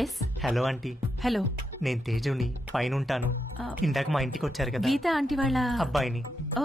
Yes. Hello aunty. Hello, నేను తేజుని, పైన ఉంటాను. ఇందాక మా ఇంటికి వచ్చారు కదా, గీత ఆంటీ వాళ్ళ అబ్బాయిని. ఓ,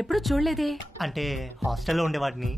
ఎప్పుడు చూడలేదే. అంటే హాస్టల్లో ఉండేవాడిని.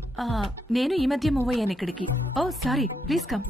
నేను ఈ మధ్య మూవ్ అయ్యాను ఇక్కడికి. ఓ సారీ, ప్లీజ్ కమ్.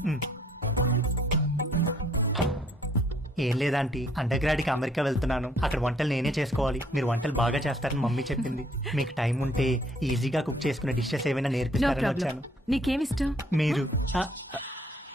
ఏం లేదాంటీ, అండర్ గ్రాడ్కి అమెరికా వెళ్తున్నాను. అక్కడ వంటలు నేనే చేసుకోవాలి. మీరు వంటలు బాగా చేస్తారని మమ్మీ చెప్పింది. మీకు టైం ఉంటే ఈజీగా కుక్ చేసుకునే డిషెస్ ఏమైనా నేర్పిస్తారని వచ్చాను. నీకేమిష్టం?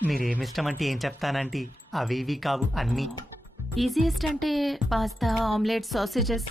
మీరేమిష్టం అంటే ఏం చెప్తానంటీ, అవి ఇవి కావు అన్ని. ఈజియెస్ట్ అంటే పాస్తా, ఆమ్లెట్, సాసేజెస్.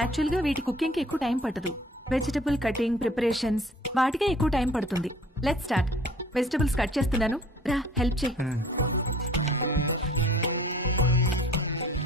యాక్చువల్ గా వీటి కుకింగ్ కి ఎక్కువ టైం పట్టదు. వెజిటబుల్ కటింగ్, ప్రిపరేషన్స్ వాటికే ఎక్కువ టైం పడుతుంది. Let's start. వెజిటబుల్స్ కట్ చేస్తున్నాను, రా హెల్ప్ చేయి.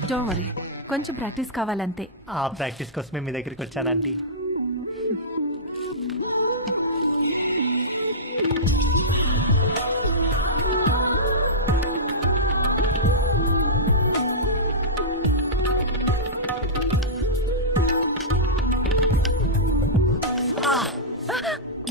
డోంట్ వరీ, కొంచెం ప్రాక్టీస్ కావాలంతే. ఆ ప్రాక్టీస్ కోసమే మీ దగ్గరికి వచ్చానంటీ.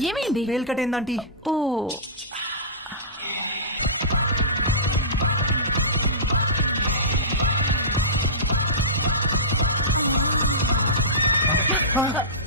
ఏమైంది? వేలు కట్టేందంటీ. ఓ,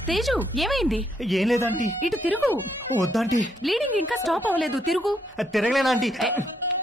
తేజు ఏమైంది? ఏం లేదంటీ. ఇటు తిరుగు. వద్దంటీ, బ్లీడింగ్ ఇంకా స్టాప్ అవ్వలేదు, తిరుగు. తిరగలేనంటీ.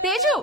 తేజు,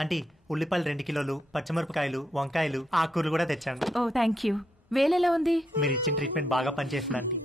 ఆంటీ, ఉల్లిపాయలు 2 కిలోలు, పచ్చిమిరపకాయలు, వంకాయలు, ఆకుకూరలు కూడా తెచ్చాను. ఓ థ్యాంక్ యూ. వేలెలా ఉంది? మీరు ఇచ్చిన ట్రీట్మెంట్ బాగా పనిచేస్తుంది ఆంటీ.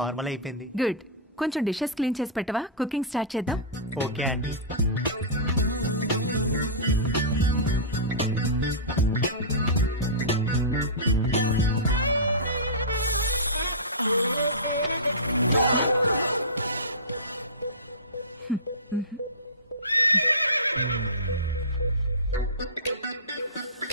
నార్మల్ అయిపోయింది. గుడ్. కొంచెం డిషెస్ క్లీన్ చేసి పెట్టవా? కుకింగ్ స్టార్ట్ చేద్దాం. Okay aunty.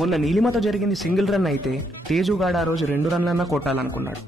మొన్న నీలిమతో జరిగింది సింగిల్ రన్ అయితే తేజుగాడు ఆ రోజు 2 రన్లన్నా కొట్టాలనుకున్నాడు.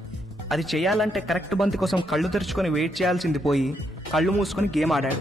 అది చేయాలంటే కరెక్ట్ బంతి కోసం కళ్ళు తెరుచుకొని వెయిట్ చేయాల్సింది పోయి కళ్ళు మూసుకొని గేమ్ ఆడాడు.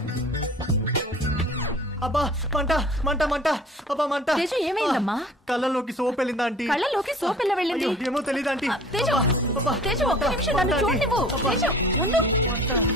అబ్బా మంట మంట మంట, అబ్బా మంట. తేజు ఏమైందమ్మా? కళ్ళలోకి సోప్ వెళ్ళిందా ఆంటీ? కళ్ళలోకి సోప్ ఎలా వెళ్ళింది? ఏమో తెలియదు ఆంటీ. తేజు, తేజు ఒక్క నిమిషం నన్ను చూడనివ్వు. తేజు ఉండు.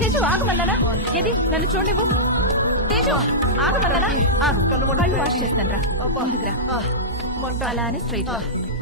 తేజు ఆగమన్నానా? ఏది నన్ను చూడనివ్వు. తేజు ఆగమన్నానా? ఆగు, కళ్ళు వాష్ చేస్తాను రా. ముందుకురా. అలానే స్ట్రైట్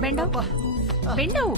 బెండవు, బెండవు,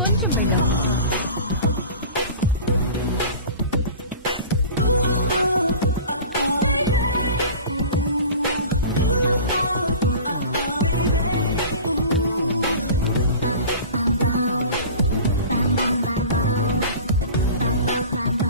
కొంచెం బెండవు.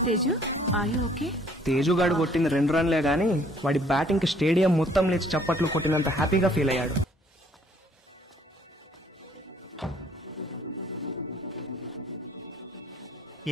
Teju, are you okay? తేజుగాడు కొట్టింది 2 రన్లే గానీ వాడి బ్యాటింగ్ కి స్టేడియం మొత్తం లేచి చప్పట్లు కొట్టినంత హ్యాపీగా ఫీల్ అయ్యాడు.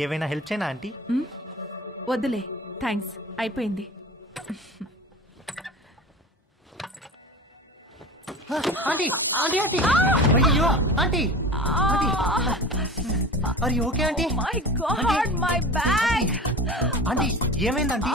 ఏవైనా హెల్ప్ చేయనా ఆంటీ? వద్దులే, థ్యాంక్స్, అయిపోయింది. ఆంటీ ఆంటీ ఆంటీ, అయ్యో aunty aunty, are you okay aunty? My god, my bag. Aunty ఏమైంది ఆంటీ?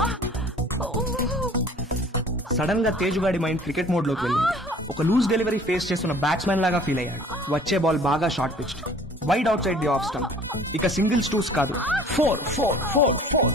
సడన్ గా తేజుగాడి మైండ్ క్రికెట్ మోడ్ లోకి వెళ్ళింది. ఒక లూజ్ డెలివరీ ఫేస్ చేస్తున్న బ్యాట్స్మెన్ లాగా ఫీల్ అయ్యాడు. వచ్చే బాల్ బాగా short pitched, wide outside the off stump. ఇక సింగిల్స్, టూస్ కాదు, 4 4 4 4.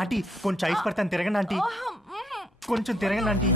ఆంటీ కొంచెం ఐస్ పడతాను, తిరగండి ఆంటీ, కొంచెం తిరగండి ఆంటీ.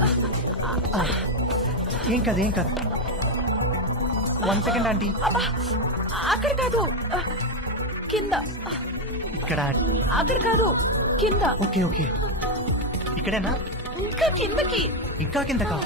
ఏం కాదు ఏం కాదు. 1 సెకండ్ ఆంటీ. అక్కడ కాదు, కింద. ఇక్కడ. అక్కడ కాదు, కింద. ఓకే ఓకే, ఇక్కడేనా? ఇంకా కిందకి. ఇంకా కిందకా?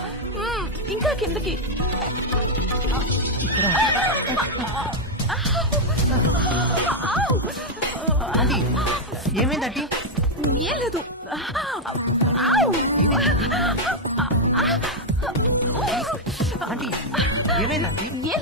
ఇంకా కిందకి. ఇక్కడ. ఆంటీ ఏమైంది ఆంటీ? ఏం లేదు,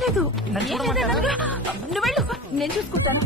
లేదు నన్ను ఏం లేదు, చూడమంటారా? నన్ను- నువ్వు వెళ్ళు, నేను చూసుకుంటాను.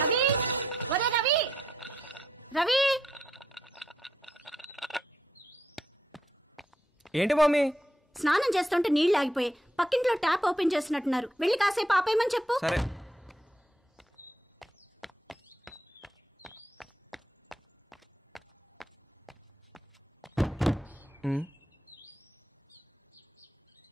రవి, ఒరే రవి, రవి. ఏంటి మమ్మీ? స్నానం చేస్తుంటే నీళ్లు ఆగిపోయాయి. పక్కింట్లో ట్యాప్ ఓపెన్ చేసినట్టున్నారు. వెళ్ళి కాసేపు ఆపేయమని చెప్పు. సరే.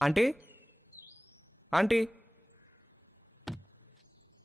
Aunty, aunty,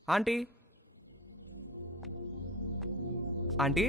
aunty, aunty.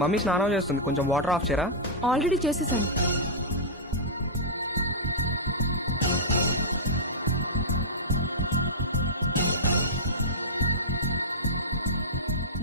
Mummy స్నానం చేస్తుంది, కొంచెం వాటర్ ఆఫ్ చేయరా? ఆల్రెడీ చేసేసాను.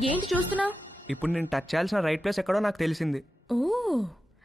ఏంటి చూస్తున్నావు? ఇప్పుడు నేను టచ్ చేయాల్సిన రైట్ ప్లేస్ ఎక్కడో నాకు తెలిసింది. ఓ,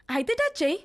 అయితే టచ్ చెయ్యి.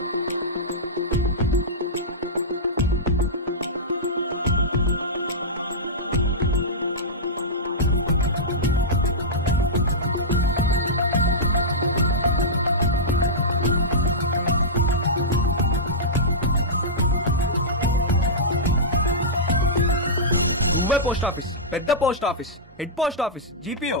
దుబాయ్ పోస్ట్ ఆఫీస్, పెద్ద post office, head post office, GPO.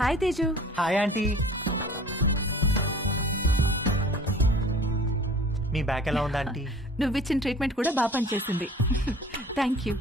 Hi Teju. Hi aunty. మీ బ్యాక్ ఎలా ఉందా ఆంటీ? నువ్విచ్చిన ట్రీట్మెంట్ కూడా బాగా పనిచేసింది. Thank you.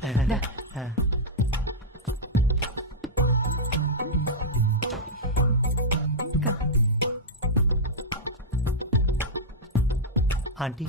ఆంటీ,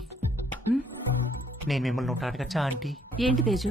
నేను మిమ్మల్ని ఒకటి అడగచ్చా ఆంటీ? ఏంటి తేజు?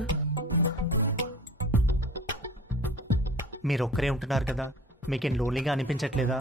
మీరు ఒక్కరే ఉంటున్నారు కదా, మీకేం లోన్లీగా అనిపించట్లేదా?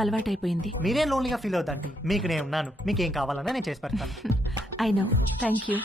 అలవాటైపోయింది. మీరేం లోన్లీగా ఫీల్ అవుతాంటీ, మీకు నేను ఉన్నాను. మీకేం కావాలన్నా నేను చేసి పెడతాను. I know, thank you.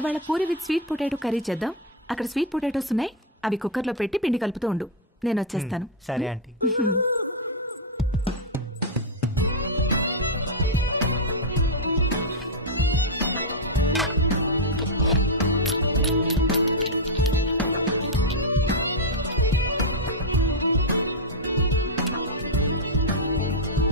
ఇవాళ puri with sweet potato curry చేద్దాం. అక్కడ స్వీట్ పొటాటోస్ ఉన్నాయి, అవి కుక్కర్లో పెట్టి పిండి కలుపుతూ ఉండు, నేను వచ్చేస్తాను. సరే ఆంటీ.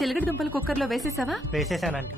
చిలకడ దుంపలు కుక్కర్లో వేసేసావా? వేసేసానంటీ.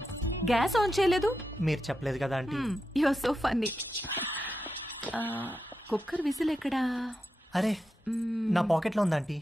గ్యాస్ ఆన్ చేయలేదు? మీరు చెప్పలేదు కదా aunty. You are so funny. Cooker whistle ఎక్కడా? అరే, నా పాకెట్లో ఉందంటీ.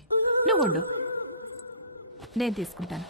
నువ్వు ఉండు, నేను తీసుకుంటాను.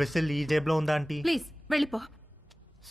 విసిల్ ఈ జేబులో ఉందా ఆంటీ? ప్లీజ్ వెళ్ళిపో.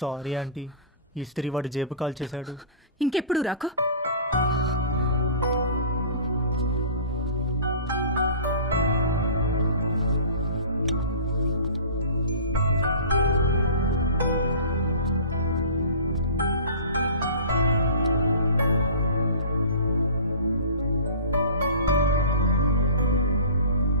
సారీ ఆంటీ, ఇస్త్రీ వాడు జేబు కాల్ చేశాడు. ఇంకెప్పుడు రాకో.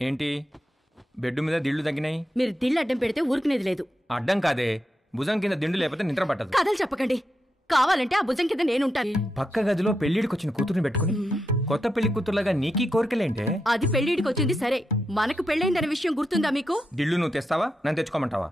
ఏంటి బెడ్ మీద దిళ్ళు తగ్గినాయి? మీరు దిళ్ళు అడ్డం పెడితే ఊరుకునేది లేదు. అడ్డం కాదే, భుజం కింద దిండు లేకపోతే నిద్ర పట్టదు. కథలు చెప్పకండి. కావాలంటే ఆ భుజం కింద నేనుంటాను. పక్క గదిలో పెళ్లిడికి వచ్చిన కూతురుని పెట్టుకుని కొత్త పెళ్లి కూతురులాగా నీకీ కోరికలేంటే? అది పెళ్లిడికి వచ్చింది సరే, మనకు పెళ్ళైందనే విషయం గుర్తుందా మీకు? దిళ్ళు నువ్వు తెస్తావా, నన్ను తెచ్చుకోమంటావా?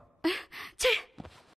ఛే,